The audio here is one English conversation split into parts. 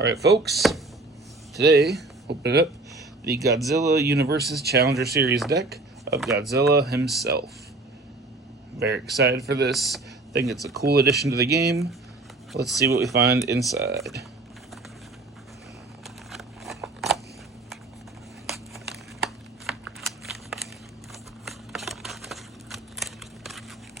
Alright folks, today open up the Godzilla Universus Challenger Series Deck of Godzilla himself. Very excited for this. Think it's a cool addition to the game. Let's see what we find inside.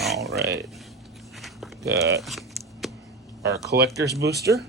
Alright, got our collector's booster,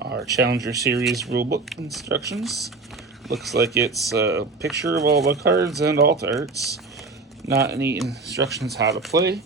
our Challenger Series rulebook instructions. Looks like it's a picture of all the cards and alt arts, not any instructions how to play.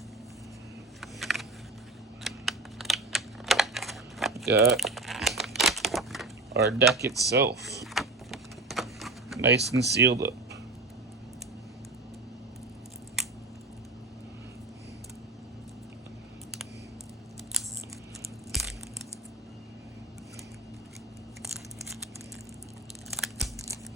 Got our deck itself, nice and sealed up.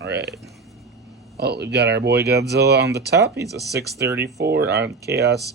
Alright. Well, we've got our boy Godzilla on the top. He's a 634 on Chaos,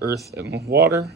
Earth, and Water.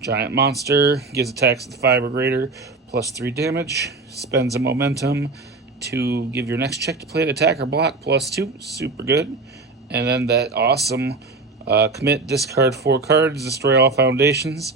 Giant monster. Gives attacks with 5 or greater, plus 3 damage. Spends a momentum to give your next check to play an attack or block, plus 2. Super good. And then that awesome commit, discard 4 cards, destroy all foundations.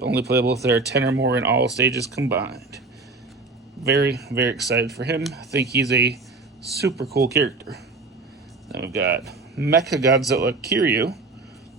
Only playable if there are 10 or more in all stages combined. Very, very excited for him. I think he's a super cool character. Then we've got Mechagodzilla Kiryu,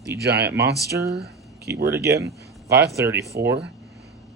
the giant monster. Keyword again, 534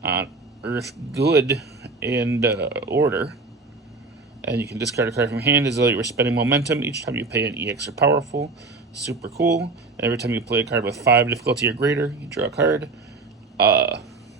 on Earth, Good, and Order. And you can discard a card from your hand as though you were spending momentum each time you pay an EX or powerful. Super cool. And every time you play a card with 5 difficulty or greater, you draw a card.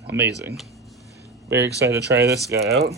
Amazing. Very excited to try this guy out.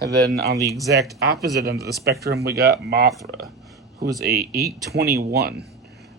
And then on the exact opposite end of the spectrum, we got Mothra, who is a 821.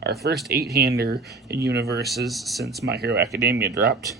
Our first 8-hander in Universes since My Hero Academia dropped.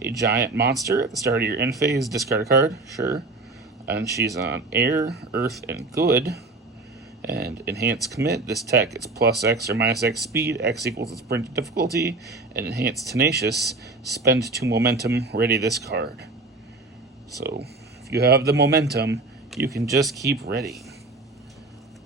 A giant monster at the start of your end phase, discard a card, sure. And she's on Air, Earth, and Good. And enhanced commit, this tech is plus X or minus X speed, X equals its printed difficulty, and enhanced tenacious, spend 2 momentum, ready this card. So, if you have the momentum, you can just keep ready.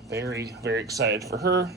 Very, very excited for her.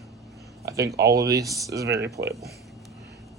I think all of these is very playable.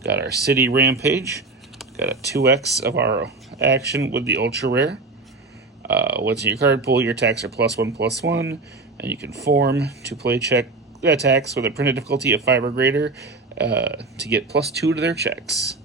Got our City Rampage, got a 2X of our action with the Ultra Rare. Once in your card pool, your attacks are +1/+1. And you can form to play check attacks with a printed difficulty of 5 or greater to get +2 to their checks.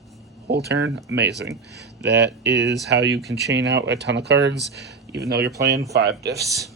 Whole turn, amazing. That is how you can chain out a ton of cards, even though you're playing 5 diffs.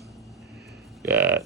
Got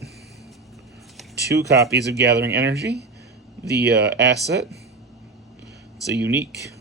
2 copies of Gathering Energy. The asset, it's a unique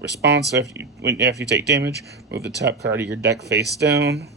response. After you take damage, move the top card of your deck face down.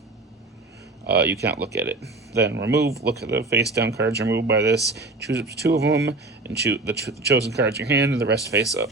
You can't look at it. Then remove, look at the face down cards removed by this, choose up to 2 of them, and shoot the chosen cards in your hand, and the rest face up.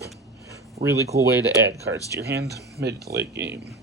Really cool way to add cards to your hand, mid to late game.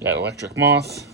Got Electric Moth.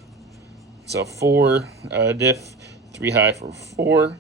It's a 4 diff, 3 high for 4,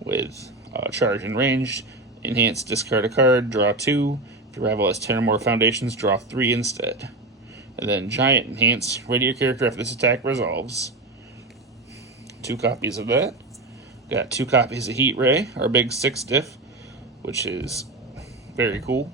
with charge and range. Enhanced, discard a card, draw 2. If your rival has 10 or more foundations, draw 3 instead. And then Giant Enhance, ready your character after this attack resolves. 2 copies of that. Got 2 copies of Heat Ray, our big 6 diff, which is very cool.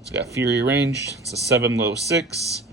It's got Fury ranged. It's a 7 low 6.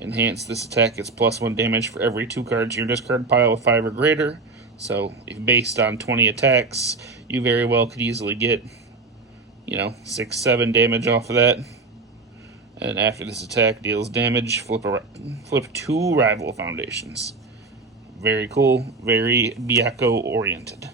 Enhance, this attack gets +1 damage for every 2 cards in your discard pile of 5 or greater. So if based on 20 attacks, you very well could easily get, 6-7 damage off of that. And after this attack deals damage, flip 2 rival foundations. Very cool, very Byakko oriented.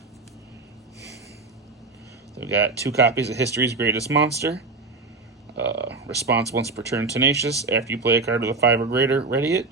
So we've got 2 copies of History's Greatest Monster. Response once per turn, tenacious. After you play a card with a 5 or greater, ready it.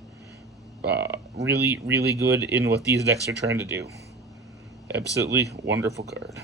Really, really good in what these decks are trying to do. Absolutely wonderful card.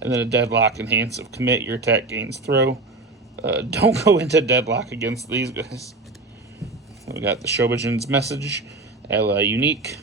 And then a Deadlock Enhance of commit, your attack gains throw. Don't go into deadlock against these guys. We got the Shobajin's Message, ally unique,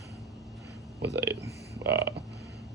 with a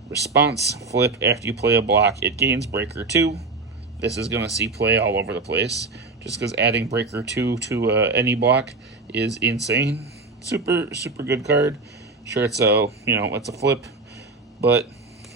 response flip. After you play a block, it gains Breaker 2. This is going to see play all over the place, just because adding Breaker 2 to any block is insane. Super good card. Sure, it's a it's a flip, but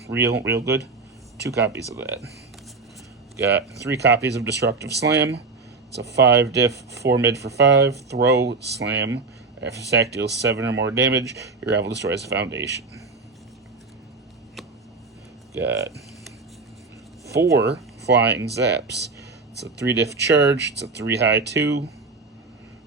real good. 2 copies of that. Got 3 copies of Destructive Slam. It's a 5 diff, 4 mid for 5, throw, slam. After attack deals 7 or more damage, your rival destroys the foundation. Got 4 Flying Zaps. It's a 3 diff charge, it's a 3 high 2.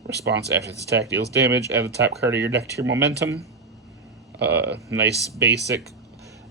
Response after its attack deals damage, add the top card of your deck to your momentum. Nice basic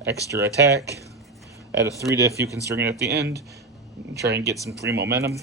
extra attack. Add a 3 diff, you can string it at the end. Try and get some free momentum.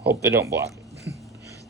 Hope they don't block it.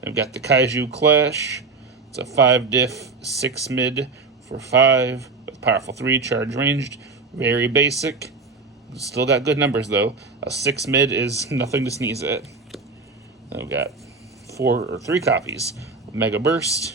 We've got the Kaiju Clash. It's a 5 diff, 6 mid for 5, with powerful 3, charge ranged. Very basic. Still got good numbers though. A 6 mid is nothing to sneeze at. Then we've got 3 copies of Mega Burst.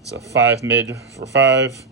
It's a 5 mid for 5.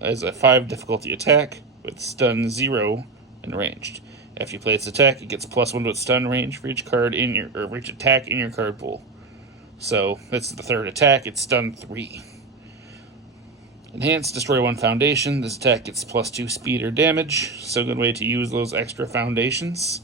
As a 5 difficulty attack with stun 0 and ranged. After you play its attack, it gets +1 to its stun range for each card in your for each attack in your card pool. So that's the 3rd attack. It's stun 3. Enhance, destroy 1 foundation. This attack gets +2 speed or damage. So a good way to use those extra foundations,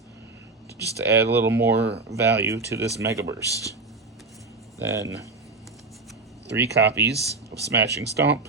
just to add a little more value to this Mega Burst. Then 3 copies of Smashing Stomp.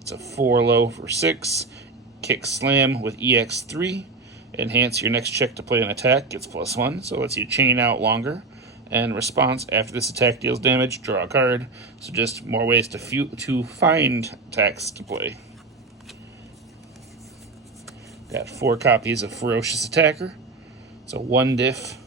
It's a 4 low for 6. Kick Slam with EX3. Enhance, your next check to play an attack gets +1, so it lets you chain out longer. And response, after this attack deals damage, draw a card. So just more ways to find attacks to play. Got 4 copies of Ferocious Attacker. It's a 1 diff.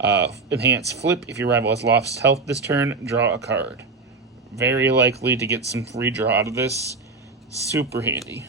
Enhance flip. If your rival has lost health this turn, draw a card. Very likely to get some free draw out of this. Super handy.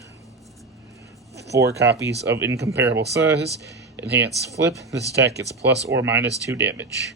4 copies of Incomparable Size. Enhance flip. This attack gets +or -2 damage.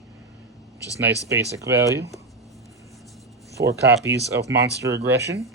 Just nice basic value. 4 copies of Monster Aggression.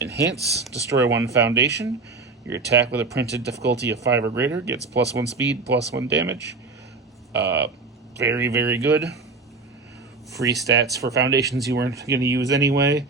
Enhance, destroy 1 foundation. Your attack with a printed difficulty of 5 or greater gets +1 speed, +1 damage. Very good. Free stats for foundations you weren't going to use anyway.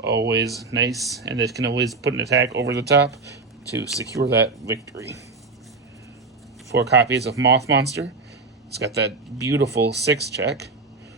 Always nice. And it can always put an attack over the top to secure that victory. 4 copies of Moth Monster. It's got that beautiful 6 check,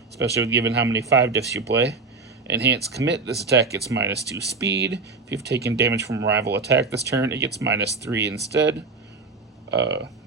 especially with given how many 5 diffs you play. Enhance Commit. This attack gets -2 speed. If you've taken damage from a rival attack this turn, it gets -3 instead.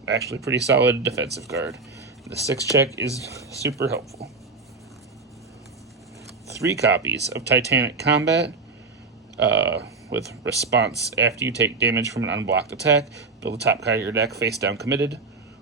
Actually pretty solid defensive card. The 6 check is super helpful. 3 copies of Titanic Combat. With response, after you take damage from an unblocked attack, build the top card of your deck face down committed.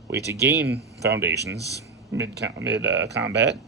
Way to gain foundations mid combat,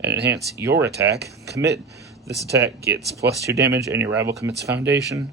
and enhance your attack. Commit. This attack gets +2 damage, and your rival commits foundation.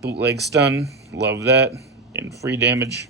Bootleg stun, love that. And free damage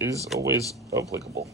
is always applicable.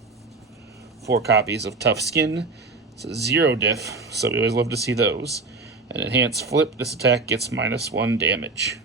4 copies of Tough Skin. It's a 0 diff, so we always love to see those. And enhance flip. This attack gets -1 damage.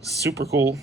Super cool.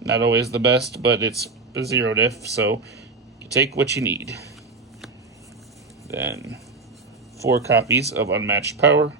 Not always the best, but it's a 0 diff, so you take what you need. Then 4 copies of Unmatched Power.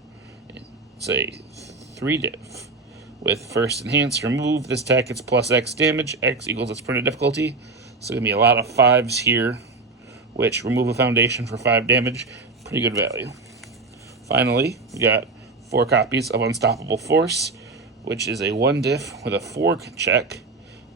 It's a 3 diff. With first enhance, remove. This attack gets +X damage. X equals its printed difficulty. So gonna be a lot of 5s here, which remove a foundation for 5 damage. Pretty good value. Finally, we got 4 copies of Unstoppable Force, which is a 1 diff with a 4 check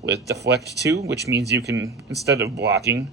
with Deflect 2, which means you can, instead of blocking,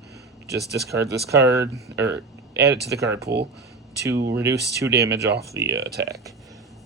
just discard this card, or add it to the card pool to reduce 2 damage off the attack.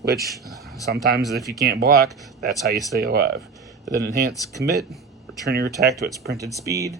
Which, sometimes if you can't block, that's how you stay alive. Then enhance Commit, return your attack to its printed speed.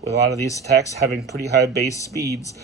With a lot of these attacks having pretty high base speeds,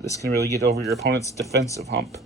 this can really get over your opponent's defensive hump.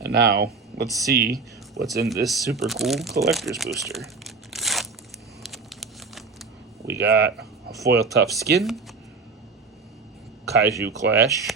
And now, let's see what's in this super cool collector's booster. We got a foil Tough Skin, Kaiju Clash,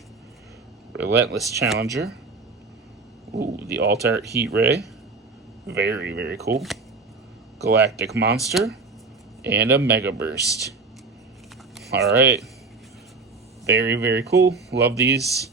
Relentless Challenger, ooh, the Alt-Art Heat Ray, very, very cool, Galactic Monster, and a Mega Burst. Alright, very, very cool. Love these.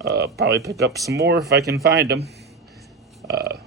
Probably pick up some more if I can find them.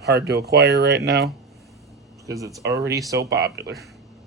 Hard to acquire right now because it's already so popular.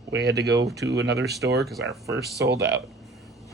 We had to go to another store because our first sold out.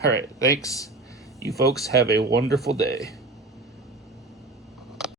Alright, thanks. You folks have a wonderful day.